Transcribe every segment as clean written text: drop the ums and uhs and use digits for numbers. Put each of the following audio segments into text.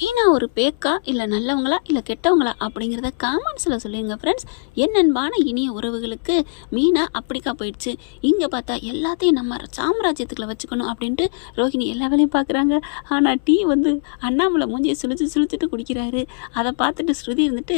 மீனா ஒரு பேக்கா இல்லை நல்லவங்களா இல்லை கெட்டவங்களா அப்படிங்கிறத காமெண்ட்ஸில் சொல்லுங்க ஃப்ரெண்ட்ஸ். என் அன்பான இனிய உறவுகளுக்கு மீனா அப்படிக்கா போயிடுச்சு. இங்கே பார்த்தா எல்லாத்தையும் நம்ம சாம்ராஜ்யத்துக்குள்ள வச்சுக்கணும் அப்படின்ட்டு ரோஹிணி எல்லா வேலையும் பார்க்குறாங்க. ஆனால் டீ வந்து அண்ணாமலை மூஞ்சியை சுழிச்சிட்டு குடிக்கிறாரு. அதை பார்த்துட்டு ஸ்ருதி இருந்துட்டு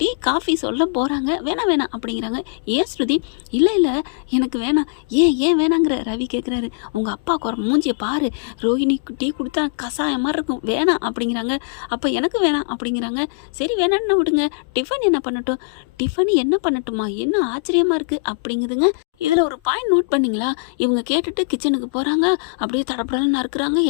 டீ காஃபி சொல்ல போகிறாங்க. வேணாம் வேணாம் அப்படிங்கிறாங்க. ஏன் ஸ்ருதி? இல்லை எனக்கு வேணாம். ஏன் வேணாங்கிற ரவி கேட்குறாரு. உங்கள் அப்பா மூஞ்சியை பாரு, ரோஹிணி டீ கொடுத்தா கசாயம் மாதிரி இருக்கும், வேணாம் அப்படிங்கிறாங்க. அப்போ எனக்கு வேணாம் அப்படிங்கிறாங்க. சரி வேணான்னு விடுங்க, டிஃபன் என்ன பண்ணட்டும்? டிஃபன் என்ன பண்ணட்டுமா? என்ன ஆச்சரியமாக இருக்குது அப்படிங்குதுங்க. இதில் ஒரு பாயிண்ட் நோட் பண்ணிங்களா? இவங்க கேட்டுட்டு கிச்சனுக்கு போகிறாங்க, அப்படியே தடப்படலாம் நறுக்குறாங்க,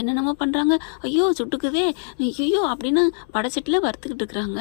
என்னென்னமோ பண்ணுறாங்க. ஐயோ சுட்டுக்குதே, ஐயோ அப்படின்னு வடச்சட்டில் வறுத்துக்கிட்டு இருக்கிறாங்க.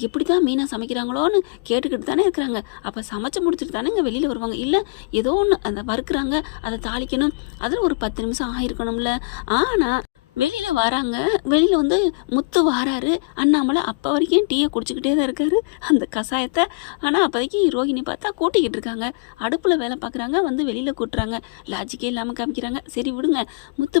எப்படி தான் மீனா சமைக்கிறாங்களோன்னு கேட்டுக்கிட்டு தானே இருக்கிறாங்க. அப்போ சமைச்சு முடிச்சுட்டு தானே இங்கே வெளியில் வருவாங்க. இல்லை ஏதோ ஒன்று அந்த வறுக்குறாங்க, அதை தாளிக்கணும், அதில் ஒரு 10 நிமிஷம் ஆகிருக்கணும்ல. ஆனால் வெளியில் வராங்க. வெளியில் வந்து முத்து வாராரு. அண்ணாமலை அப்போ வரைக்கும் டீயை குடிச்சிக்கிட்டே தான் இருக்காரு, அந்த கஷாயத்தை. ஆனால் அப்போதைக்கு ரோஹிணி பார்த்தா கூட்டிக்கிட்டு இருக்காங்க. அடுப்பில் வேலை பார்க்குறாங்க, வந்து வெளியில் கூட்டுறாங்க. லாஜிக்கே இல்லாமல் காமிக்கிறாங்க. சரி விடுங்க. முத்து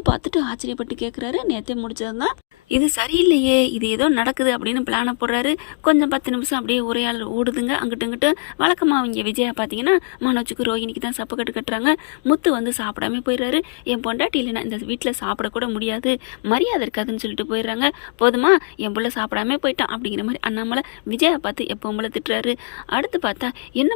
பார்த்துட்டு ஆச்சரியப்பட்டு கேட்குறாரு, நேற்றே முடிச்சது தான், இது சரியில்லையே, இது ஏதோ நடக்குது அப்படின்னு பிளானை போடுறாரு. கொஞ்சம் 10 நிமிஷம் அப்படியே உரையாடல் ஓடுதுங்க. அங்கிட்டு இங்கிட்டு வழக்கமாக இங்கே விஜயா பார்த்தீங்கன்னா மனோஜுக்கு ரோஹிணிக்கு தான் சப்பு கட்டுறாங்க. முத்து வந்து சாப்பிடாம போயிடுறாரு. என் பொண்டாட்டி இல்லைன்னா இந்த வீட்டில் சாப்பிடக்கூட முடியாது, மரியாதை இருக்காதுன்னு சொல்லிட்டு போயிடுறாங்க. போதுமா, என் பிள்ளை சாப்பிடாம போயிட்டான் அப்படிங்கிற மாதிரி அண்ணாமலை விஜயா பார்த்து எப்போ உங்களை திட்டுறாரு. அடுத்து பார்த்தா என்ன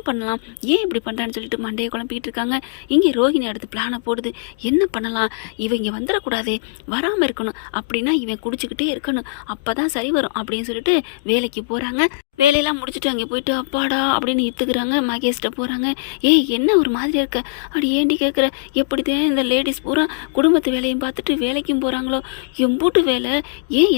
பண்ணலாம், ஏன் இப்படி பண்ணுறான்னு சொல்லிட்டு மண்டையை குழம்பிக்கிட்டு இருக்காங்க. இங்கே ரோஹிணி அடுத்து பிளானை போடுது. என்ன பண்ணலாம், இவங்க வந்துடக்கூடாதே, வராமல் இருக்கணும், அப்படின்னா இவன் குடிச்சுக்கிட்டே இருக்கணும், அப்போ தான் சரி வரும் அப்படின்னு சொல்லிட்டு வேலைக்கு போகிறாங்க. வேலையெல்லாம் முடிச்சுட்டு அங்கே போயிட்டு அப்பாடா அப்படின்னு இத்துக்குறாங்க. மகேஷ்ட போகிறாங்க. ஏய் என்ன ஒரு மாதிரியா இருக்க, அப்படி ஏண்டி கேட்குற? எப்படிதான் இந்த லேடிஸ் பூரா குடும்பத்து வேலையும் பார்த்துட்டு வேலைக்கும் போகிறாங்களோ, எம்பூட்டு வேலை, ஏன்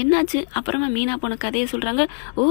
என்னாச்சு? அப்புறமா மீனா போன கதையை சொல்கிறாங்க. ஓ,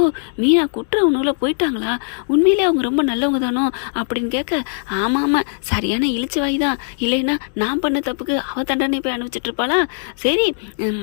மீனா குற்ற உணவில் போயிட்டாங்களா? உண்மையிலே அவங்க ரொம்ப நல்லவங்க தானோ அப்படின்னு கேட்க, ஆமாம் சரியான இழிச்சு வாய் தான், இல்லைன்னா நான் பண்ண தப்புக்கு அவள் தண்டனை போய் அனுப்பிச்சிட்டு இருப்பாளா? சரி,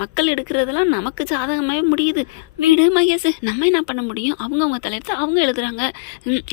மக்கள் எடுக்கிறதெல்லாம் நமக்கு சாதகமாகவே முடியுது, வீடு மகேஷ், நம்ம என்ன பண்ண முடியும்? அவங்க தலையெடுத்து அவங்க எழுதுறாங்க.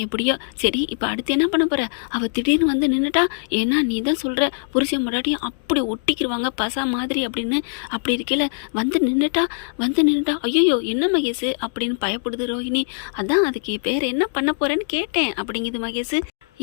எப்படியோ சரி, இப்போ அடுத்து என்ன பண்ண போற? அவள் திடீர்னு வந்து நின்றுட்டா, ஏன்னா நீ தான் சொல்கிற புருஷன் முன்னாடியும் அப்படி ஒட்டிக்கிடுவாங்க பசா மாதிரி அப்படின்னு. அப்படி இருக்கல வந்து நின்றுட்டா ஐயோ என்ன மகேஷ் அப்படின்னு பயப்படுது ரோஹிணி. அதான் அதுக்கு பேர் என்ன பண்ண போறேன்னு கேட்டேன் அப்படிங்குது மகேஷ்.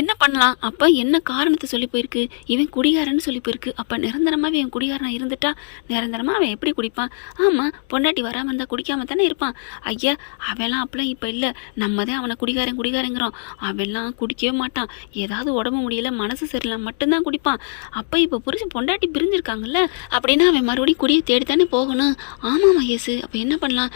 என்ன பண்ணலாம்? அப்போ என்ன காரணத்தை சொல்லி போயிருக்கு? இவன் குடிகாரன்னு சொல்லி போயிருக்கு. அப்போ நிரந்தரமாகவே இவன் குடிகாரனாக இருந்துட்டா நிரந்தரமாக அவன் எப்படி குடிப்பான்? ஆமாம், பொண்டாட்டி வராமல் இருந்தால் குடிக்காம தானே இருப்பான். ஐயா, அவெல்லாம் அப்பெல்லாம் இப்போ இல்லை, நம்ம தான் அவனை குடிகாரங்கிறோம். அவெல்லாம் குடிக்கவே மாட்டான். ஏதாவது உடம்பு முடியல, மனசு சரியில்லை மட்டும்தான் குடிப்பான். அப்போ இப்போ புருஷன் பொண்டாட்டி பிரிஞ்சிருக்காங்கல்ல, அப்படின்னா அவன் மறுபடியும் குடியை தேடித்தானே போகணும். ஆமாம் மகேஷ், அப்போ என்ன பண்ணலாம்?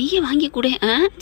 நீயே வாங்கி கொடு.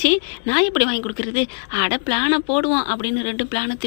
சரி, நான் எப்படி வாங்கி கொடுக்குறது? அட பிளானை போடுவோம் அப்படின்னு 2 பிளானை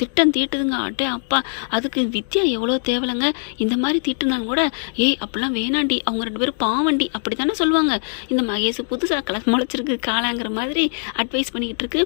திட்டம் தீட்டுதுங்க. அட்டே அப்பா, அதுக்கு வித்யா எவ்வளோ தேவலைங்க. இந்த மாதிரி திட்டுனாலும் கூட ஏய் அப்படிலாம் வேணாண்டி, அவங்க 2 பேரும் பாவண்டி அப்படி தானே சொல்லுவாங்க. இந்த மகேஷ் புதுசாக முளைச்சிருக்கு காலாங்கிற மாதிரி அட்வைஸ் பண்ணிக்கிட்டு இருக்கு.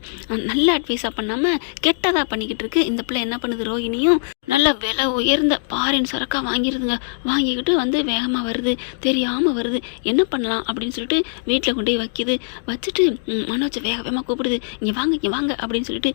நல்ல அட்வைஸாக பண்ணாமல் கெட்டதாக பண்ணிக்கிட்டு இருக்கு. இந்த பிள்ளை என்ன பண்ணுது, ரோஹிணியும் நல்ல விலை உயர்ந்த பாரின் சரக்காக வாங்கிடுதுங்க. வாங்கிக்கிட்டு வந்து வேகமாக வருது, தெரியாமல் வருது. என்ன பண்ணலாம் அப்படின்னு சொல்லிட்டு வீட்டில் கொண்டு போய் வைக்கிது. வச்சுட்டு மனோஜை வேகமாக கூப்பிடுது. இங்கே வாங்க அப்படின்னு சொல்லிட்டு,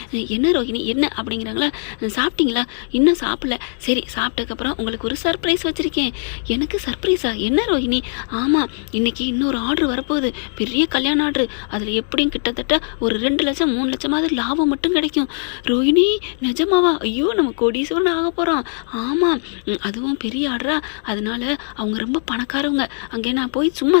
என்ன ரோஹிணி என்ன அப்படிங்கிறாங்களா? சாப்பிட்டீங்களா? இன்னும் சாப்பிடல. சரி, சாப்பிட்டதுக்கப்புறம் உங்களுக்கு ஒரு சர்ப்ரைஸ் வச்சுருக்கேன். எனக்கு சர்ப்ரைஸா? என்ன ரோஹிணி? ஆமாம், இன்றைக்கி இன்னொரு ஆர்டர் வரப்போகுது, பெரிய கல்யாண ஆர்டரு. அதில் எப்படியும் கிட்டத்தட்ட ஒரு 2 லட்சம் 3 லட்சமாவது லாபம் மட்டும் கிடைக்கும். ரோஹிணி நிஜமாவா? ஐயோ, நம்ம கோடீஸ்வரன் ஆக போகிறோம். ஆமாம், அதுவும் பெரிய ஆர்டரா, அதனால அவங்க ரொம்ப பணக்காரவங்க. அங்கே நான் போய் சும்மா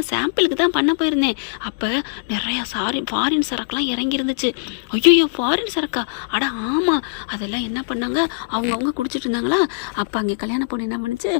சாம்பிளுக்கு தான் பண்ண போயிருந்தேன். அப்போ நிறையா ஃபாரின் சரக்குலாம் இறங்கி இருந்துச்சு. ஐயோ, ஃபாரின் சரக்கா? அட ஆமாம், அதெல்லாம் என்ன பண்ணாங்க, அவங்க குடிச்சிட்டு இருந்தாங்களா? அப்போ அங்கே கல்யாண பொண்ணு என்ன பண்ணுச்சு,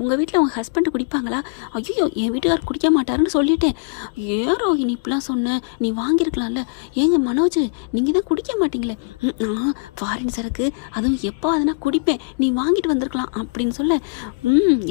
உங்கள் வீட்டில் உங்கள் ஹஸ்பண்ட் குடிப்பாங்களா? ஐயோ, என் வீட்டுக்கார் குடிக்க மாட்டாருன்னு சொல்லிட்டேன். ஏன் ரோஹிணி இப்படிலாம் சொன்னேன், நீ வாங்கியிருக்கலாம்ல. ஏங்க மனோஜ், நீங்கள் தான் குடிக்க மாட்டீங்களே. நான் ஃபாரின் சரக்கு, அதுவும் எப்போ அதனால் குடிப்பேன், நீ வாங்கிட்டு வந்திருக்கலாம் அப்படின்னு சொல்ல,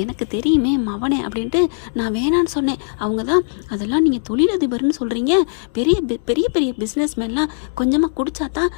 எனக்கு தெரியுமே மவனே அப்படின்ட்டு நான் வேணான்னு சொன்னேன். அவங்க தான் அதெல்லாம் நீங்கள் தொழிலதிபர்னு சொல்கிறீங்க, பெரிய பெரிய பெரிய பிஸ்னஸ் மேன்லாம் கொஞ்சமாக குடிச்சா தான்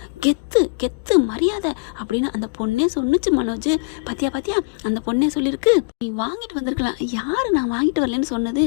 கெத்து மரியாதை அப்படின்னு அந்த பொண்ணே சொன்னுச்சு மனோஜ். பாத்தியா அந்த பொண்ணே சொல்லியிருக்கு, நீ வாங்கிட்டு வந்திருக்கலாம். யாரு நான் வாங்கிட்டு வரலன்னு சொன்னது?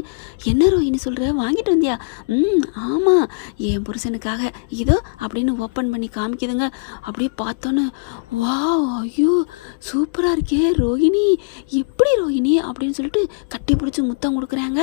என்ன ரோஹிணி சொல்கிற, வாங்கிட்டு வந்தியா? ஆமாம், என் புருஷனுக்காக இதோ அப்படின்னு ஓப்பன் பண்ணி காமிக்குதுங்க. அப்படியே பார்த்தோன்னு வா, ஐயோ சூப்பராக இருக்கே ரோஹிணி, எப்படி ரோஹிணி அப்படின்னு சொல்லிட்டு கட்டி பிடிச்சி முத்தம் கொடுக்குறாங்க.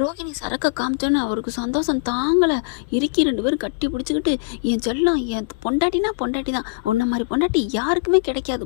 ரோகிணி சரக்கை காமிச்சோன்னு அவருக்கு சந்தோஷம் தாங்கலை. இறுக்கி 2 பேரும் கட்டி பிடிச்சிக்கிட்டு, என் செல்லம், என் பொண்டாட்டினா பொண்டாட்டி தான், உன்ன மாதிரி பொண்டாட்டி யாருக்குமே கிடைக்காது.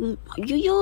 ஐயோ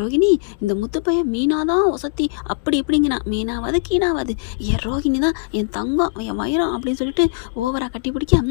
ரோகிணி, இந்த முத்து பையன் மீனா தான் ஒசத்தி அப்படி இப்படிங்கண்ணா, மீனாவது கீனாவது என் ரோகிணி தான் என் தங்கம், என் வைரம் அப்படின்னு சொல்லிட்டு ஓவராக கட்டி பிடிக்க,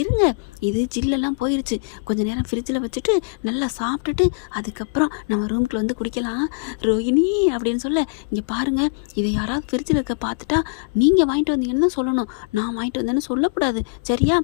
இருங்க இது ஜில்லெல்லாம் போயிருச்சு, கொஞ்சம் நேரம் ஃப்ரிட்ஜில் வச்சுட்டு நல்லா சாப்பிட்டுட்டு அதுக்கப்புறம் நம்ம ரூமுக்குள்ள வந்து குடிக்கலாம் ரோகிணி அப்படின்னு சொல்ல, இங்கே பாருங்கள், இதை யாராவது ஃப்ரிட்ஜில் இருக்க பார்த்துட்டா நீங்கள் வாங்கிட்டு வந்தீங்கன்னு தான் சொல்லணும், நான் வாங்கிட்டு வந்தேன்னு சொல்லக்கூடாது, சரியா?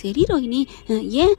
சரி ரோஹிணி, ஏன்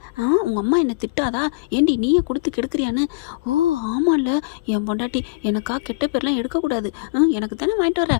உங்கள் அம்மா என்னை திட்டாதா? ஏண்டி நீயே கொடுத்து கெடுக்கிறியான்னு? ஓ ஆமாம்ல, என் பொண்டாட்டி எனக்கா கெட்ட பேர்லாம் எடுக்கக்கூடாது, எனக்கு தானே வாங்கிட்டு வர.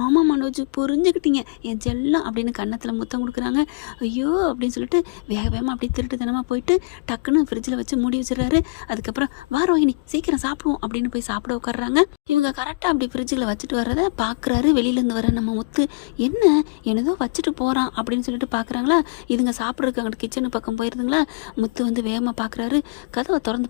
ஆமாம் மனோஜ், புரிஞ்சுக்கிட்டீங்க என் செல்லம் அப்படின்னு கன்னத்தில் முத்தம் கொடுக்குறாங்க. ஐயோ அப்படின்னு சொல்லிட்டு வேகமாக அப்படி திருட்டுத்தனமாக போயிட்டு டக்குன்னு ஃப்ரிட்ஜில் வச்சு மூடி வச்சிடறாரு. அதுக்கப்புறம் வா ரோஹிணி சீக்கிரம் சாப்பிடுவோம் அப்படின்னு போய் சாப்பிட உட்காடுறாங்க. இவங்க கரெக்டாக அப்படி ஃப்ரிட்ஜில் வச்சுட்டு வர்றதை பார்க்குறாரு. வெளியிலேருந்து வர நம்ம முத்து, என்ன என்னதோ வச்சுட்டு போகிறான் அப்படின்னு சொல்லிட்டு பார்க்குறாங்களா. இதுங்க சாப்பிட்றதுக்கு அங்கிட்டு கிச்சனு பக்கம் போயிருதுங்களா. முத்து வந்து வேகமாக பார்க்குறாரு. கதவை திறந்து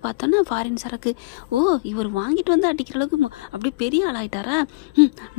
பார்த்தோன்னா ஃபாரின் சரக்கு. ஓ இவர் வாங்கிட்டு வந்து அடிக்கிற அளவுக்கு அப்படி பெரிய ஆளாயிட்டாரா?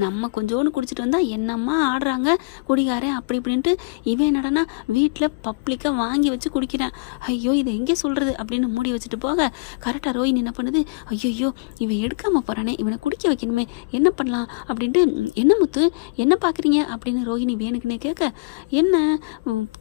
நம்ம கொஞ்சோன்னு குடிச்சிட்டு வந்தால் என்னம்மா ஆடுறாங்க குடிகாரன் அப்படி இப்படின்ட்டு, இவன் என்னடனா வீட்டில் பப்ளிக்காக வாங்கி வச்சு குடிக்கிறேன். ஐயோ இதை எங்கே சொல்கிறது அப்படின்னு மூடி வச்சுட்டு போக, கரெக்டாக ரோஹினி என்ன பண்ணுது, ஐயோ இவன் எடுக்காமல் போகிறானே, இவனை குடிக்க வைக்கணுமே, என்ன பண்ணலாம் அப்படின்ட்டு, என்ன முத்து என்ன பார்க்குறீங்க அப்படின்னு ரோஹிணி வேணுக்குன்னே கேட்க, என்ன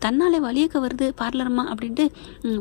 தன்னாலே வலியக்க வருது பார்லரம்மா அப்படின்ட்டு,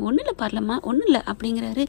ஒன்றும் இல்லை பார்லம்மா ஒன்றும் இல்லை அப்படிங்கிறாரு.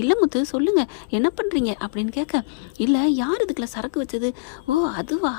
இல்லை முத்து சொல்லுங்கள் என்ன பண்ணுறீங்க அப்படின்னு கேட்க, இல்லை யார் இதுக்குள்ள சரக்கு வச்சது? ஓ அதுவா,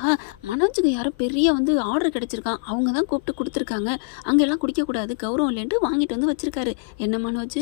மனோஜுக்கு யாரும் பெரிய வந்து ஆர்டர் கிடச்சிருக்கான், அவங்க தான் கூப்பிட்டு கொடுத்துருக்காங்க, அங்கெல்லாம் குடிக்கக்கூடாது கௌரவம் இல்லைன்ட்டு வாங்கிட்டு வந்து வச்சுருக்காரு. என்ன மனோஜ்?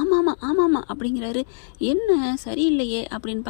ஆமாம் ஆமாம் அப்படிங்கிறாரு. என்ன சரியில்லையே அப்படின்னு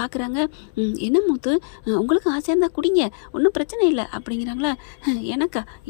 பார்க்குறாங்க. என்ன முத்து உங்களுக்கு ஆசையாக இருந்தால் குடிங்க, ஒன்றும் பிரச்சனை இல்லை அப்படிங்கிறாங்களா.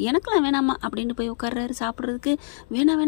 எனக்கெல்லாம் வேணாமா அப்படின்னு போய் உட்கார்றாரு சாப்பிட்றதுக்கு. வேணாம்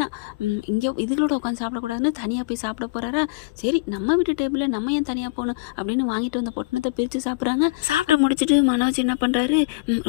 இங்கே இதுகளோட உட்காந்து சாப்பிடக்கூடாதுன்னு தனியாக போய் சாப்பிட போகிறாரா. சரி நம்ம வீட்டு டேபிளில் நம்ம ஏன் தனியாக போகணும் அப்படின்னு வாங்கிட்டு வந்த பொட்டணத்தை பிரித்து சாப்பிட்றாங்க. சாப்பிட முடிச்சுட்டு மனோஜ் என்ன பண்ணுறாரு,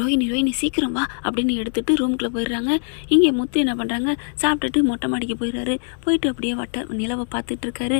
ரோஹினி சீக்கிரம் வா அப்படின்னு எடுத்துகிட்டு ரூமுக்குள்ளே போயிடுறாங்க. இங்கே முத்து என்ன பண்ணுறாங்க, சாப்பிட்டுட்டு மொட்டை மாடிக்கு போயிடுறாரு. போயிட்டு அப்படியே நிலவை பார்த்துட்டு இருக்காரு.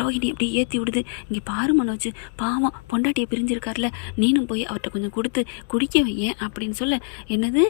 ரோஹினி அப்படியே ஏற்றி விடுது. இங்கே பாரு மனோஜ், பாவம் பொண்டாட்டியை பிரிஞ்சிருக்காருல, நீனும் போய் அவர்கிட்ட கொஞ்சம் கொடுத்து குடிக்க வையேன் அப்படின்னு சொல்ல, என்னது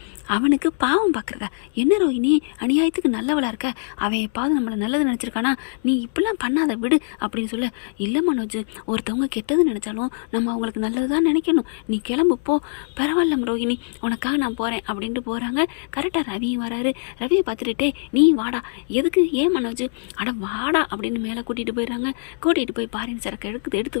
அவனுக்கு பாவம் பார்க்குறதா? என்ன ரோஹினி அநியாயத்துக்கு நல்லவளாக இருக்க, அவன் எப்பாவது நம்மளை நல்லது நினச்சிருக்கானா, நீ இப்படிலாம் பண்ணாத விடு அப்படின்னு சொல்ல, இல்லை மனோஜ் ஒருத்தவங்க கெட்டது நினச்சாலும் நம்ம அவங்களுக்கு நல்லது தான் நினைக்கணும், நீ கிளம்பு போ. பரவாயில்ல ரோஹினி உனக்காக நான் போகிறேன் அப்படின்ட்டு போகிறாங்க. கரெக்டாக ரவியும் வராரு. ரவியை பார்த்துட்டு நீ வாடா. எதுக்கு? ஏன் மனோஜ்? அட வாடா அப்படின்னு மேலே கூட்டிகிட்டு போயிடுறாங்க. கூட்டிகிட்டு போய் பாரின் சரக்கு எடுத்து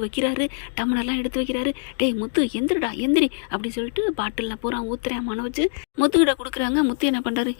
வைக்கிறாரு. டம்ளர்லாம் எடுத்து வைக்கிறாரு. டேய் முத்து எந்திரிடா எந்திரி அப்படின்னு சொல்லிட்டு பாட்டிலில் பூரா ஊத்துறேன் மனோஜ். முத்துக்கிட்ட கொடுக்குறாங்க. முத்து என்ன பண்ணுறாரு,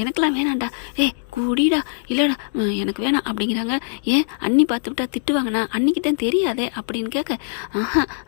எனக்கெல்லாம் வேணாண்டா, கூடிடா, இல்லைடா எனக்கு வேணாம் அப்படிங்கிறாங்க. ஏன் அண்ணி பார்த்து விட்டா திட்டுவாங்கண்ணா, அன்னிக்கு தான் தெரியாதே அப்படின்னு கேட்க,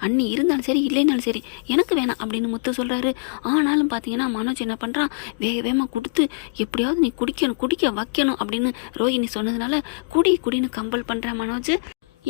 அண்ணி இருந்தாலும் சரி இல்லைனாலும் சரி எனக்கு வேணாம் அப்படின்னு முத்து சொல்கிறாரு. ஆனாலும் பார்த்தீங்கன்னா மனோஜ் என்ன பண்ணுறான், வேகமாக கொடுத்து எப்படியாவது நீ குடிக்க வைக்கணும் அப்படின்னு ரோஹினி சொன்னதுனால குடின்னு கம்பல் பண்ணுறேன் மனோஜ்.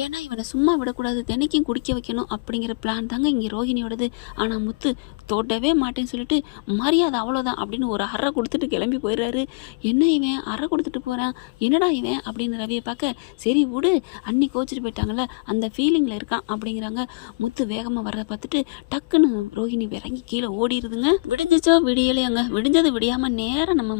ஏன்னா இவனை சும்மா விடக்கூடாது, தினைக்கும் குடிக்க வைக்கணும் அப்படிங்கிற பிளான் தாங்க இங்கே ரோஹினியோடது. ஆனால் முத்து தோட்டவே மாட்டேன்னு சொல்லிட்டு, மரியாதை அவ்வளோதான் அப்படின்னு ஒரு அறை கொடுத்துட்டு கிளம்பி போயிடுறாரு. என்ன இவன் அறை கொடுத்துட்டு போகிறான், என்னடா இவன் அப்படின்னு ரவியை பார்க்க, சரி விடு அண்ணி கோச்சிட்டு போயிட்டாங்கல்ல அந்த ஃபீலிங்கில் இருக்கான் அப்படிங்கிறாங்க. முத்து வேகமாக வர்றதை பார்த்துட்டு டக்குன்னு ரோஹினி இறங்கி கீழே ஓடிடுதுங்க. விடிஞ்சிச்சோ விடியலையாங்க, விடிஞ்சது விடியாமல் நேரம் நம்ம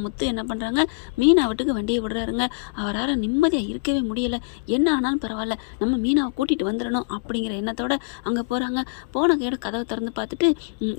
முத்து என்ன பண்ணுறாங்க, மீனா வீட்டுக்கு வண்டியை விடுறாருங்க. அவரால் நிம்மதியாக இருக்கவே முடியலை. என்ன ஆனாலும் பரவாயில்ல, நம்ம மீனாவை கூட்டிகிட்டு வந்துடணும் அப்படிங்கிற எண்ணத்தோட அங்கே போகிறாங்க. போன கையோட கதவை திறந்து பார்த்துட்டு,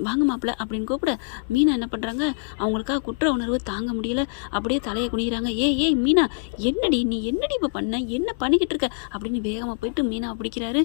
வாங்க மாப்பிள்ள அப்படின்னு கூப்பிட, மீனா என்ன பண்ணுறாங்க, அவங்களுக்காக குற்ற உணர்வு தாங்க முடியல, அப்படியே தலையை குனிகிறாங்க. ஏய் மீனா என்னடி நீ என்னடி இப்போ பண்ண, என்ன பண்ணிக்கிட்டு இருக்க அப்படின்னு வேகமாக போயிட்டு மீனாவை பிடிக்கிறாரு.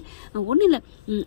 ஒன்றும் இல்லை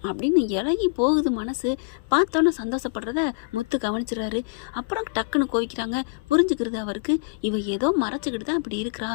அப்படின்னு இறங்கி போகுது மனசு. பார்த்தோன்னே சந்தோஷப்படுறத முத்து கவனிச்சிடறாரு. அப்புறம் டக்குன்னு கோவிக்கிறாங்க. புரிஞ்சுக்கிறது அவருக்கு, இவ ஏதோ மறைச்சிக்கிட்டு தான் இப்படி இருக்கிறா,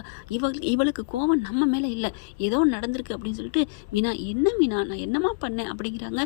இவளுக்கு கோவம் நம்ம மேலே இல்லை, ஏதோ நடந்திருக்கு அப்படின்னு சொல்லிட்டு, மீனா என்ன மீனா நான் என்னமா பண்ணேன் அப்படிங்கிறாங்க.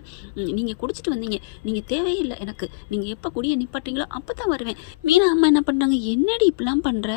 நீங்கள் குடிச்சிட்டு வந்தீங்க, நீங்கள் தேவையில்லை எனக்கு, நீங்கள் எப்போ குடியை நிப்பாட்டீங்களோ அப்போ தான் வருவேன். மீனா அம்மா என்ன பண்ணுறாங்க, என்னடி இப்படிலாம் பண்ணுற,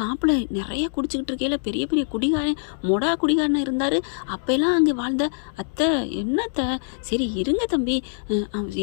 மாப்பிள்ளை நிறைய குடிச்சிக்கிட்டு இருக்கையில பெரிய பெரிய குடிகாரன் குடிகாரனாக இருந்தார், அப்போல்லாம் அங்கே வாழ்ந்த அத்தை என்னத்தை, சரி இருங்க தம்பி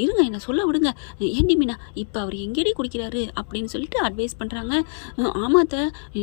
இருங்க என்னை சொல்ல விடுங்க, ஏண்டி மீனா இப்போ அவர் எங்கேடி குடிக்கிறாரு அப்படின்னு சொல்லிட்டு அட்வைஸ் பண்ணுறாங்க. ஆமாத்த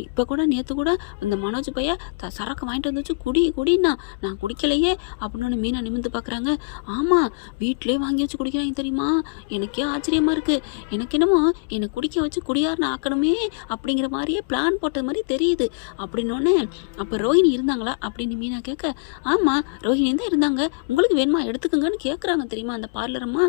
இப்போ கூட நேற்று கூட இந்த மனோஜ் பையன் சரக்கு வாங்கிட்டு வந்துச்சு, குடின்னா நான் குடிக்கலையே அப்படின்னு மீனா நிமிர்ந்து பார்க்குறாங்க. ஆமாம், வீட்டிலே வாங்கி வச்சு குடிக்கிறாங்க தெரியுமா? எனக்கே ஆச்சரியமாக இருக்குது. எனக்கு என்னமோ என்னை குடிக்க வச்சு குடியாரன்னு ஆக்கணுமே அப்படிங்கிற மாதிரியே பிளான் போட்டது மாதிரி தெரியுது அப்படின்னோடனே, அப்போ ரோஹிணி இருந்தாங்களா அப்படின்னு மீனா கேட்க, ஆமாம் ரோஹிணி தான் இருந்தாங்க, உங்களுக்கு வேணுமா எடுத்துக்கோங்கன்னு கேட்குறாங்க தெரியுமா அந்த பார்லரம்மா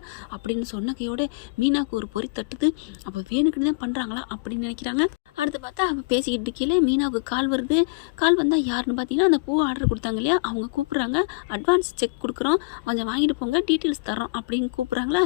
அப்படின்னு சொன்ன கையோட மீனாவுக்கு ஒரு பொறி தட்டுது. அப்போ வேணுக்குன்னு தான் பண்ணுறாங்களா அப்படின்னு நினைக்கிறாங்க. அடுத்து பார்த்தா அவள் பேசிக்கிட்டு கீழே மீனாவுக்கு கால் வருது. கால் வந்தால் யாருன்னு பார்த்தீங்கன்னா அந்த பூ ஆர்டர் கொடுத்தாங்க இல்லையா, அவங்க கூப்பிட்றாங்க. அட்வான்ஸ் செக் கொடுக்குறோம், கொஞ்சம் வாங்கிட்டு போங்க, டீட்டெயில்ஸ் தரோம் அப்படின்னு கூப்பிட்றாங்களா.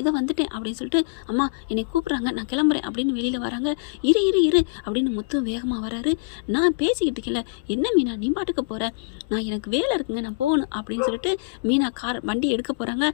இதை வந்துட்டேன் அப்படின்னு சொல்லிட்டு, அம்மா என்னை கூப்பிட்றாங்க, நான் கிளம்புறேன் அப்படின்னு வெளியில் வராங்க. இரு இரு இரு அப்படின்னு முத்து வேகமாக வராரு. நான் பேசிக்கிட்டு இருக்கல, என்ன மீனா நீ பாட்டுக்கு போகிற, நான் எனக்கு வேலை இருக்குங்க, நான் போகணும் அப்படின்னு சொல்லிட்டு மீனா வண்டி எடுக்க போகிறாங்க.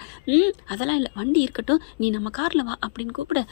அதெல்லாம் இல்லை, வண்டி இருக்கட்டும், நீ நம்ம காரில் வா அப்படின்னு கூப்பிட,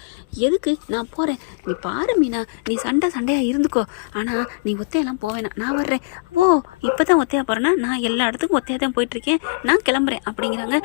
எதுக்கு நான் போகிறேன், நீ பாரு மீனா, நீ சண்டையாக இருந்துக்கோ, ஆனால் நீ ஒத்தையெல்லாம் போவேனா, நான் வர்றேன். ஓ இப்போ தான் ஒத்தையாக போகிறேன்னா, நான் எல்லா இடத்துக்கும் ஒத்தையாக தான் போயிட்டுருக்கேன், நான் கிளம்புறேன் அப்படிங்கிறாங்க.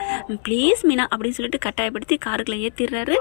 ப்ளீஸ் மீனா அப்படின்னு சொல்லிட்டு கட்டாயப்படுத்தி காருக்குள்ளே ஏற்றிடுறாரு.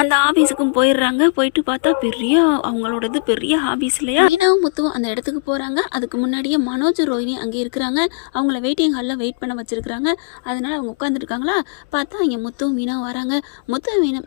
அந்த ஆஃபீஸுக்கும் போயிடுறாங்க. போயிட்டு பார்த்தா பெரிய அவங்களோடது பெரிய ஆஃபீஸ் இல்லையா. மீனாவும் முத்துவும் அந்த இடத்துக்கு போகிறாங்க. அதுக்கு முன்னாடியே மனோஜ் ரோஹிணி அங்கே இருக்கிறாங்க. அவங்கள வெயிட்டிங் ஹாலில் வெயிட் பண்ண வச்சுருக்குறாங்க. அதனால் அவங்க உட்காந்துருக்காங்களா. பார்த்தா இங்கே முத்துவும் மீனாவும் வராங்க.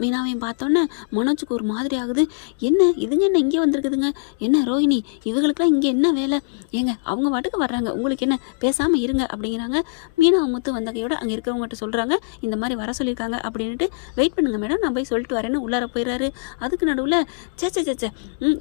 மீனாவையும் பார்த்தோன்னே மனோஜுக்கு ஒரு மாதிரி ஆகுது. என்ன இதுங்க என்ன இங்கே வந்திருக்குதுங்க, என்ன ரோஹிணி இவங்களுக்குலாம் இங்கே என்ன வேலை, ஏங்க அவங்க பாட்டுக்கு வர்றாங்க, உங்களுக்கு என்ன பேசாமல் இருங்க அப்படிங்கிறாங்க. மீனாவும் முத்து வந்த கையோட அங்கே இருக்கிறவங்ககிட்ட சொல்கிறாங்க, இந்த மாதிரி வர சொல்லியிருக்காங்க அப்படின்ட்டு, வெயிட் பண்ணுங்க மேடம், நான் போய் சொல்லிட்டு வரேன்னு உள்ளார போயிடுறாரு. அதுக்கு நடுவில் சேச்சே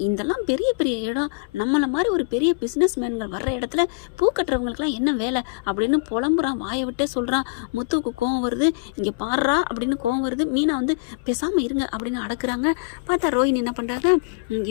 இதெல்லாம் பெரிய பெரிய இடம், நம்மளை மாதிரி ஒரு பெரிய பிஸ்னஸ் மேன்கள் வர்ற இடத்துல பூ கட்டுறவங்களுக்குலாம் என்ன வேலை அப்படின்னு புலம்புறான், வாயை விட்டே சொல்கிறான். முத்துவுக்கு கோவம் வருது. இங்கே பாடுறா அப்படின்னு கோவம் வருது. மீனா வந்து பேசாமல் இருங்க அப்படின்னு அடக்குறாங்க. பார்த்தா ரோஹிணி என்ன பண்ணுறாங்க,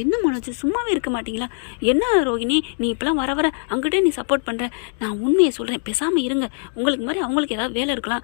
என்ன மனோஜ் சும்மாவே இருக்க மாட்டீங்களா, என்ன ரோஹிணி நீ இப்போலாம் வர வர அங்கிட்டே நீ சப்போர்ட் பண்ணுற, நான் உண்மையை சொல்கிறேன், பேசாமல் இருங்க, உங்களுக்கு மாதிரி அவங்களுக்கு ஏதாவது வேலை இருக்கலாம்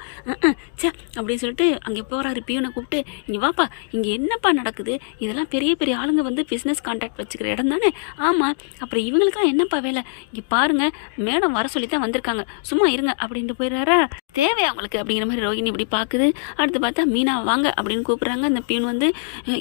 சே அப்படின்னு சொல்லிட்டு அங்கே போகிறாரு. பியூனை கூப்பிட்டு, இங்கே வாப்பா, இங்கே என்னப்பா நடக்குது, இதெல்லாம் பெரிய பெரிய ஆளுங்க வந்து பிஸ்னஸ் கான்டாக்ட் வச்சுக்கிற இடம் தானே. ஆமாம், அப்புறம் இவங்களுக்குலாம் என்னப்பா வேலை, இங்கே பாருங்கள் மேடம் வர சொல்லி தான் வந்திருக்காங்க, சும்மா இருங்க அப்படின்ட்டு போயிடுறாரா. தேவையா அவங்களுக்கு அப்படிங்கிற மாதிரி ரோஹிணி இப்படி பார்க்குது. அடுத்து பார்த்தா மீனா வாங்க அப்படின்னு கூப்பிட்றாங்க. அந்த பியூன் வந்து,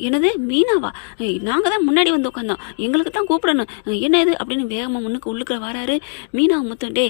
என்னது மீனாவா, நாங்கள் தான் முன்னாடி வந்து உட்காந்தோம், எங்களுக்கு தான் கூப்பிடணும், என்ன இது அப்படின்னு வேகமாக முன்னுக்கு உள்ளுக்குற வராரு. மீனா முத்தும், டே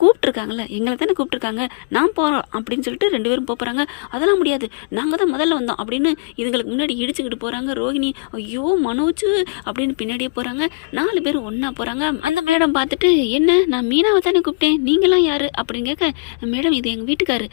கூப்பிட்ருக்காங்கல்ல, எங்களை தானே கூப்பிட்ருக்காங்க, நான் போகிறோம் அப்படின்னு சொல்லிட்டு 2 பேரும் போகிறாங்க. அதெல்லாம் முடியாது, நாங்கள் தான் முதல்ல வந்தோம் அப்படின்னு இதுங்களுக்கு முன்னாடி இடிச்சுக்கிட்டு போகிறாங்க. ரோஹிணி ஐயோ மனோஜ் அப்படின்னு பின்னாடியே போகிறாங்க. 4 பேர் ஒன்றா போகிறாங்க. அந்த மேடம் பார்த்துட்டு, என்ன நான் மீனாவை தானே கூப்பிட்டேன், நீங்களாம் யார் அப்படின்னு கேட்க, மேடம் இது எங்கள் வீட்டுக்காரு.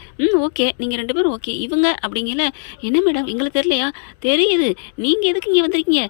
ஓகே நீங்கள் 2 பேரும் ஓகே, இவங்க அப்படிங்கல, என்ன மேடம் எங்களுக்கு தெரியலையா, தெரியுது, நீங்கள் எதுக்கு இங்கே வந்திருக்கீங்க,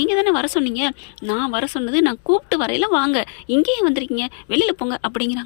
நீங்கள் தானே வர சொன்னீங்க, நான் வர சொன்னது நான் கூப்பிட்டு வரையில வாங்க, இங்கேயே வந்திருக்கீங்க, வெளியில் போங்க அப்படிங்கிறாங்க.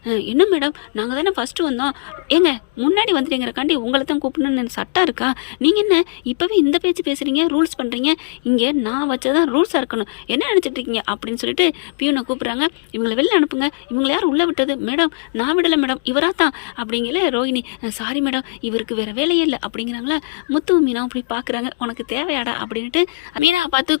என்ன மேடம் நாங்கள் தானே ஃபஸ்ட்டு வந்தோம், ஏங்க முன்னாடி வந்துட்டீங்கிறக்காண்டி உங்களை தான் கூப்பிடணும்னு சட்டம் இருக்கா, நீங்கள் என்ன இப்போவே இந்த பேச்சு பேசுகிறீங்க, ரூல்ஸ் பண்ணுறீங்க, இங்கே நான் வச்சதான் ரூல்ஸாக இருக்கணும், என்ன நினச்சிட்டு இருக்கீங்க அப்படின்னு சொல்லிட்டு பியூனை கூப்பிட்றாங்க. இவங்களை வெளில அனுப்புங்க, இவங்களை யார் உள்ளே விட்டது, மேடம் நான் விடலை மேடம், இவரா தான் அப்படிங்கல. ரோஹிணி சாரி மேடம் இவருக்கு வேறு வேலையே இல்லை அப்படிங்கிறாங்களா. முத்து மீனா அப்படி பார்க்குறாங்க, உனக்கு தேவையாடா அப்படின்ட்டு மீனா பார்த்து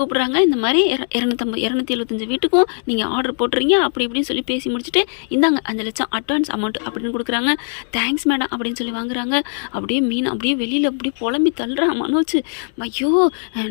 கூப்பிட்றாங்க. இந்த மாதிரி 275 வீட்டுக்கும் நீங்கள் ஆர்டர் போட்டுறீங்க அப்படி இப்படின்னு சொல்லி பேசி முடிச்சுட்டு, இந்தாங்க 5 லட்சம் அட்வான்ஸ் அமௌண்ட் அப்படின்னு கொடுக்குறாங்க. தேங்க்ஸ் மேடம் அப்படின்னு சொல்லி வாங்குறாங்க. அப்படியே மீன் அப்படியே வெளியில் அப்படியே புலம்பி தள்ளுறான் மனோஜ். ஐயோ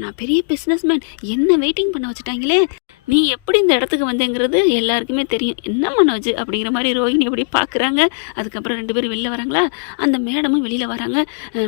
நான் பெரிய பிஸ்னஸ் மேன், என்ன வெயிட்டிங் பண்ண வச்சுட்டாங்களே, நீ எப்படி இந்த இடத்துக்கு வந்தேங்கிறது எல்லாருக்குமே தெரியும், என்ன மனோஜ் அப்படிங்கிற மாதிரி ரோஹிணி அப்படி பார்க்குறாங்க. அதுக்கப்புறம் 2 பேரும் வெளியில் வராங்களா. அந்த மேடமும் வெளியில் வராங்க.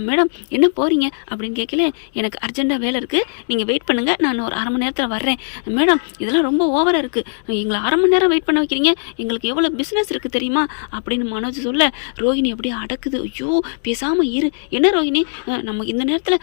மேடம் என்ன போகிறீங்க அப்படின்னு கேட்கல, எனக்கு அர்ஜென்ட்டாக வேலை இருக்குது, நீங்கள் வெயிட் பண்ணுங்கள், நான் ஒரு 1/2 மணி நேரத்தில் வர்றேன். மேடம் இதெல்லாம் ரொம்ப ஓவராக இருக்குது, எங்களை 1/2 மணி நேரம் வெயிட் பண்ண வைக்கிறீங்க, எங்களுக்கு எவ்வளோ பிஸ்னஸ் இருக்குது தெரியுமா அப்படின்னு மனோஜ் சொல்ல, ரோஹிணி அப்படியே அடக்குது. ஐயோ பேசாமல் இரு, என்ன ரோஹிணி நம்ம இந்த நேரத்தில்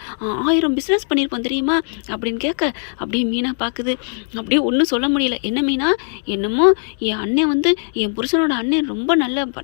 1000 பிஸ்னஸ் பண்ணியிருப்போம் தெரியுமா அப்படின்னு கேட்க, அப்படியே மீனா பார்க்குது. அப்படியே ஒன்றும் சொல்ல முடியல. என்ன மீனா, என்னமோ என் அண்ணன் வந்து என் புருஷனோட அண்ணன் ரொம்ப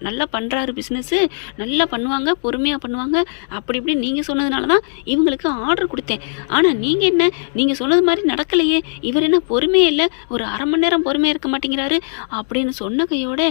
நல்லா பண்ணுறாரு, பிஸ்னஸ்ஸு நல்லா பண்ணுவாங்க, பொறுமையாக பண்ணுவாங்க அப்படி இப்படி நீங்கள் சொன்னதுனால தான் இவங்களுக்கு ஆர்டர் கொடுத்தேன், ஆனால் நீங்கள் என்ன நீங்கள் சொன்னது மாதிரி நடக்கலையே, இவர் என்ன பொறுமையே இல்லை, ஒரு 1/2 மணி நேரம் பொறுமையாக இருக்க மாட்டேங்கிறாரு அப்படின்னு சொன்ன கையோட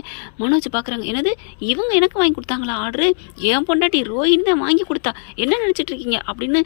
மனோஜ் பார்க்குறாங்க. என்னது இவங்க எனக்கு வாங்கி கொடுத்தாங்களா ஆர்டரு, என் பொண்டாட்டி ரோஹிணி தான் வாங்கி கொடுத்தா, என்ன நினச்சிட்டு இருக்கீங்க அப்படின்னு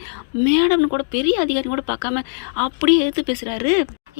மேடம்னு கூட பெரிய அதிகாரி கூட பார்க்காம அப்படியே எடுத்து பேசுகிறாரு.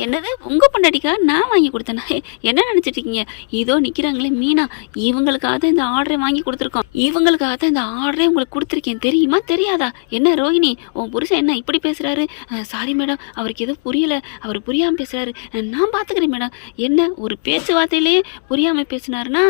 என்னது உங்கள் பொண்டாட்டிக்கா நான் வாங்கி கொடுத்தேன்னா, என்ன நினச்சிட்டு இருக்கீங்க, இதோ நிற்கிறாங்களே மீனா, இவங்களுக்காக தான் இந்த ஆர்டரை வாங்கி கொடுத்துருக்கோம், இவங்களுக்காக தான் இந்த ஆர்டரே உங்களுக்கு கொடுத்துருக்கேன், தெரியுமா தெரியாதா, என்ன ரோஹிணி உன் புருஷன் என்ன இப்படி பேசுகிறாரு, சாரி மேடம் அவருக்கு எதுவும் புரியலை, அவர் புரியாமல் பேசுகிறாரு, நான் பார்த்துக்கிறேன் மேடம், என்ன ஒரு பேச்சுவார்த்தையிலேயே புரியாமல் பேசினாரா சொன்னாருன்னா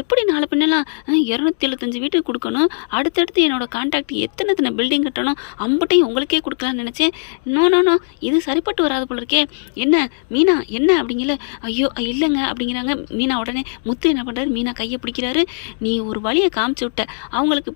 எப்படி நாளை பின்னெல்லாம் 275 வீட்டுக்கு கொடுக்கணும், அடுத்தடுத்து என்னோட கான்டாக்ட் எத்தனை பில்டிங் கட்டணும், அம்பட்டையும் உங்களுக்கே கொடுக்கலான்னு நினச்சேன். நோ நோ நோ, இது சரிப்பட்டு வராது போல இருக்கே. என்ன மீனா என்ன அப்படிங்கல. ஐயோ இல்லைங்க அப்படிங்கிறாங்க மீனா. உடனே முத்து என்ன பண்ணுறாரு, மீனா கையை பிடிக்கிறாரு. நீ ஒரு வழியை காமிச்சு விட்ட, அவங்களுக்கு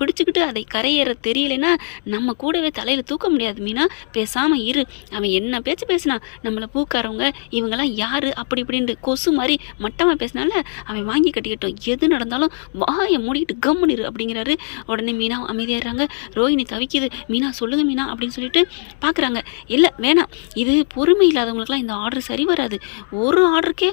பிடிச்சிக்கிட்டு அதை கரையேற தெரியலைன்னா நம்ம கூடவே தலையில் தூக்க முடியாது மீனா, பேசாமல் இரு. அவன் என்ன பேச்சு பேசினா, நம்மளை பூக்காரவங்க இவங்கெல்லாம் யார் அப்படி இப்படின்ட்டு கொசு மாதிரி மட்டமாக பேசினால அவன் வாங்கி கட்டிக்கிட்டோம், எது நடந்தாலும் வாயை மூடிக்கிட்டு கம்முனிரு அப்படிங்கிறாரு. உடனே மீனா அமைதியாகிறாங்க. ரோஹிணி தவிக்குது. மீனா சொல்லுங்க மீனா அப்படின்னு சொல்லிட்டு பார்க்குறாங்க. இல்லை வேணாம், இது பொறுமை இல்லாதவங்களுக்குலாம் இந்த ஆர்டர் சரி வராது. ஒரு ஆர்டருக்கே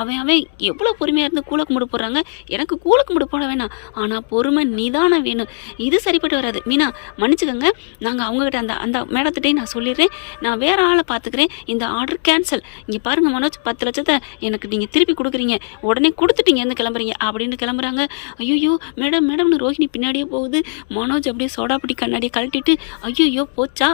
அவன் எவ்வளோ பொறுமையாக இருந்து கூழ கும்பிடு போடுறாங்க. எனக்கு கூழ கும்பிடு போட வேணாம், ஆனால் பொறுமை நிதானம் வேணும். இது சரிப்பட்டு வராது மீனா, மன்னிச்சுக்கோங்க. நாங்கள் அவங்ககிட்ட அந்த மேடத்திட்டே நான் சொல்லிடுறேன், நான் வேற ஆளை பார்த்துக்கிறேன், இந்த ஆர்டர் கேன்சல். இங்கே பாருங்க மனோஜ், 10 லட்சத்தை எனக்கு நீங்கள் திருப்பி கொடுக்குறீங்க, உடனே கொடுத்துட்டீங்க இருந்து கிளம்புறீங்க அப்படின்னு கிளம்புறாங்க. ஐயோ மேடம்னு ரோஹிணி பின்னாடியே போகுது. மனோஜ் அப்படியே சோடாப்படி கண்ணாடியை கழட்டிட்டு ஐயோ போச்சா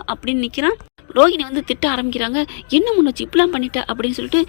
அப்படின்னு நிற்கிறான். ரோஹிணி திட்ட ஆரம்பிக்கிறாங்க. என்ன முன்னோச்சு இப்படிலாம் பண்ணிட்ட அப்படின்னு சொல்லிட்டு,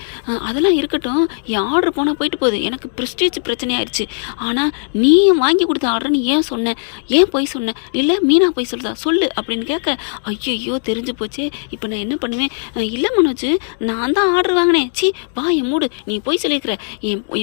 அதெல்லாம் இருக்கட்டும், என் ஆர்டர் போனால் போயிட்டு போகுது, எனக்கு ப்ரெஸ்டீஜ் பிரச்சனையாயிருச்சு. ஆனால் நீ வாங்கி கொடுத்த ஆர்டர்னு ஏன் சொன்னேன், ஏன் போய் சொன்னேன், இல்லை மீனா போய் சொல்லுதா சொல்லு அப்படின்னு கேட்க, ஐயோ தெரிஞ்சு போச்சு, இப்போ நான் என்ன பண்ணுவேன். இல்லை மனோஜ், நான் தான் ஆர்டர் வாங்கினேன், சி வா என் மூடு, நீ போய் சொல்லியிருக்கிற,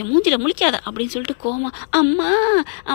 என் மூஞ்சில் முழிக்காத அப்படின்னு சொல்லிட்டு கோமா. அம்மா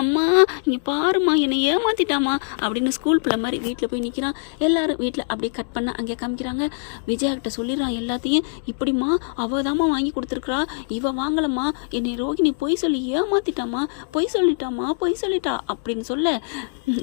அம்மா இங்கே பாருமா, என்னை ஏமாத்திட்டாமா அப்படின்னு ஸ்கூல் பிள்ளை மாதிரி வீட்டில் போய் நிற்கிறான். எல்லாரும் வீட்டில் அப்படியே கட் பண்ண அங்கே காமிக்கிறாங்க. விஜயா கிட்ட சொல்லிடுறான் எல்லாத்தையும். இப்படிமா அவதாம்மா வாங்கி கொடுத்துருக்குறா, இவ வாங்கலம்மா, என்னை ரோஹிணி பொய் சொல்லி ஏமாத்திட்டாமா, பொய் சொல்லிட்டா அப்படின்னு சொல்ல,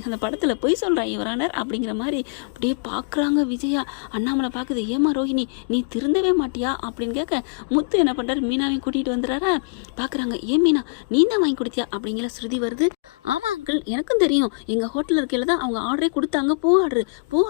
அந்த படத்தில் பொய் சொல்கிறா இவரானர் அப்படிங்கிற மாதிரி அப்படியே பார்க்குறாங்க விஜயா. அண்ணாமலை பார்க்குது. ஏமா ரோஹிணி நீ திருந்தவே மாட்டியா அப்படின்னு கேட்க, முத்து என்ன பண்ணுறாரு, மீனாவையும் கூட்டிகிட்டு வந்துடுறாரா. பார்க்குறாங்க. ஏன் மீனா நீ தான் வாங்கி கொடுத்தியா அப்படிங்கிற ஸ்ருதி வருது. ஆமாம் அங்கிள், எனக்கும் தெரியும், எங்கள் ஹோட்டலில் இருக்கையில் தான் அவங்க ஆர்டரே கொடுத்தாங்க, பூ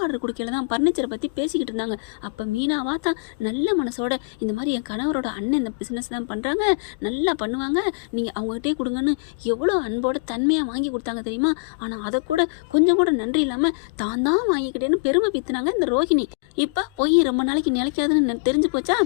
ஆர்டர் கொடுக்கையில தான் பர்னிச்சரை பற்றி பேசிக்கிட்டு இருந்தாங்க. அப்போ மீனாவா தான் நல்ல மனசோட, இந்த மாதிரி என் கணவரோட அண்ணன் இந்த பிஸ்னஸ் தான் பண்ணுறாங்க, நல்லா பண்ணுவாங்க, நீங்கள் அவங்ககிட்டே கொடுங்கன்னு எவ்வளோ அன்போட தன்மையாக வாங்கி கொடுத்தாங்க தெரியுமா. ஆனால் அதை கூட கொஞ்சம் கூட நன்றி இல்லாமல் தான் வாங்கிக்கிட்டேன்னு பெருமை பித்துனாங்க இந்த ரோஹிணி. இப்போ போய் ரொம்ப நாளைக்கு நிலைக்காதுன்னு தெரிஞ்சு போச்சா,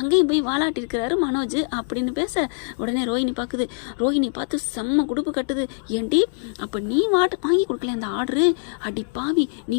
அங்கேயும் போய் வாலாட்டிருக்கிறாரு மனோஜ் அப்படின்னு பேச, உடனே ரோஹிணி பார்க்குது. ரோஹிணி பார்த்து செம்ம குடுப்பு கட்டுது. ஏண்டி அப்போ நீ வாங்கி கொடுக்கல அந்த ஆர்டரு, அடி பாவி நீ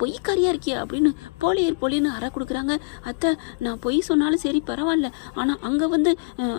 பொய்க்காரியா இருக்கியா அப்படின்னு போலின்னு அற கொடுக்குறாங்க. அத்தை நான் பொய் சொன்னாலும் சரி பரவாயில்ல, ஆனால் அங்கே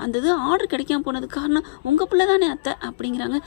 அந்த இது ஆர்டர் கிடைக்காம போனது காரணம் உங்கள் பிள்ளை தானே அத்தை அப்படிங்கிறாங்க.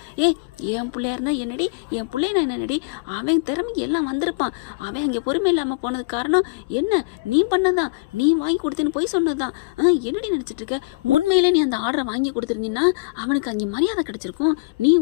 என் பிள்ளையா இருந்தால் என்னடி, என் பிள்ளைனா என்னடி, அவன் திறமைக்கு எல்லாம் வந்திருப்பான், அவன் அங்கே பொறுமை இல்லாமல் போனது காரணம் என்ன, நீ பண்ணதான், நீ வாங்கி கொடுத்தேன்னு பொய் சொன்னது தான். என்னடி நினச்சிட்டு இருக்க, உண்மையிலே நீ அந்த ஆர்டரை வாங்கி கொடுத்துருந்தீங்கன்னா அவனுக்கு அங்கே மரியாதை கிடைச்சிருக்கும். நீ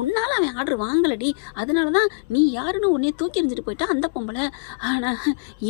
உன்னால் அவன் ஆர்டர் வாங்கலடி, அதனால தான் நீ யாருன்னு உன்னையே தூக்கி எறிஞ்சிட்டு போயிட்டா அந்த பொம்பளை. ஆனால்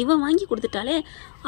இவன் வாங்கி கொடுத்துட்டாலே,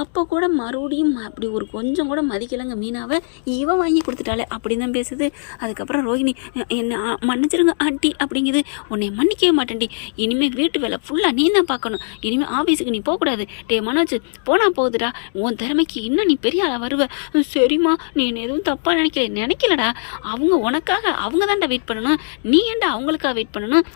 அப்போ கூட மறுபடியும் அப்படி ஒரு கொஞ்சம் கூட மதிக்கலைங்க மீனாவை, இவன் வாங்கி கொடுத்துட்டாலே அப்படின்னு தான் பேசுது. அதுக்கப்புறம் ரோஹிணி என்ன மன்னிச்சிருங்க ஆண்டி அப்படிங்குது. உன்னை மன்னிக்கவே மாட்டேன்டி, இனிமேல் வீட்டு வேலை ஃபுல்லாக நீ தான் பார்க்கணும், இனிமேல் ஆஃபீஸுக்கு நீ போகக்கூடாது. டே மனோஜ் போனால் போகுதுடா, உன் திறமைக்கு இன்னும் நீ பெரிய ஆளாக வருவ. சரிம்மா நீ என்ன எதுவும் தப்பாக நினைக்கலடா, அவங்க உனக்காக அவங்க தான்டா வெயிட் பண்ணணும், நீ ஏன்டா அவங்களுக்காக வெயிட் பண்ணணும்,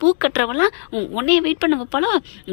பூ கட்டுறவெல்லாம் உன்னைய வெயிட் பண்ண வைப்பாளோ,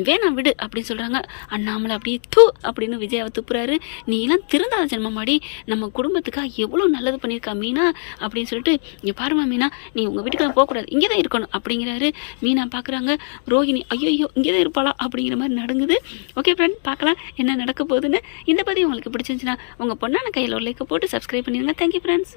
வேணாம் விடு அப்படின்னு சொல்கிறாங்க. அண்ணாமலை அப்படியே தூ அப்படின்னு விஜயாவை துப்புறாரு. நீ எல்லாம் திருந்தாத ஜென்மமாடி, நம்ம குடும்பத்துக்காக எவ்வளோ நல்லது பண்ணியிருக்கா மீனா அப்படின்னு சொல்லிட்டு, இங்கே பாருமா மீனா நீ உங்கள் வீட்டுக்கெல்லாம் போகக்கூடாது, இங்கே தான் இருக்கணும் அப்படிங்கிறாரு. மீனா பார்க்குறாங்க. ரோஹிணி ஐயோ இங்கே தான் இருப்பாளா அப்படிங்கிற மாதிரி நடுங்குது. ஓகே ஃப்ரெண்ட், பார்க்கலாம் என்ன நடக்க போகுதுன்னு. இந்த பதிவு உங்களுக்கு பிடிச்சிருந்துச்சுன்னா உங்கள் பொண்ணான கையில் ஒரு லைக்கை போட்டு சப்ஸ்கிரைப் பண்ணிடுங்க. Thank you friends.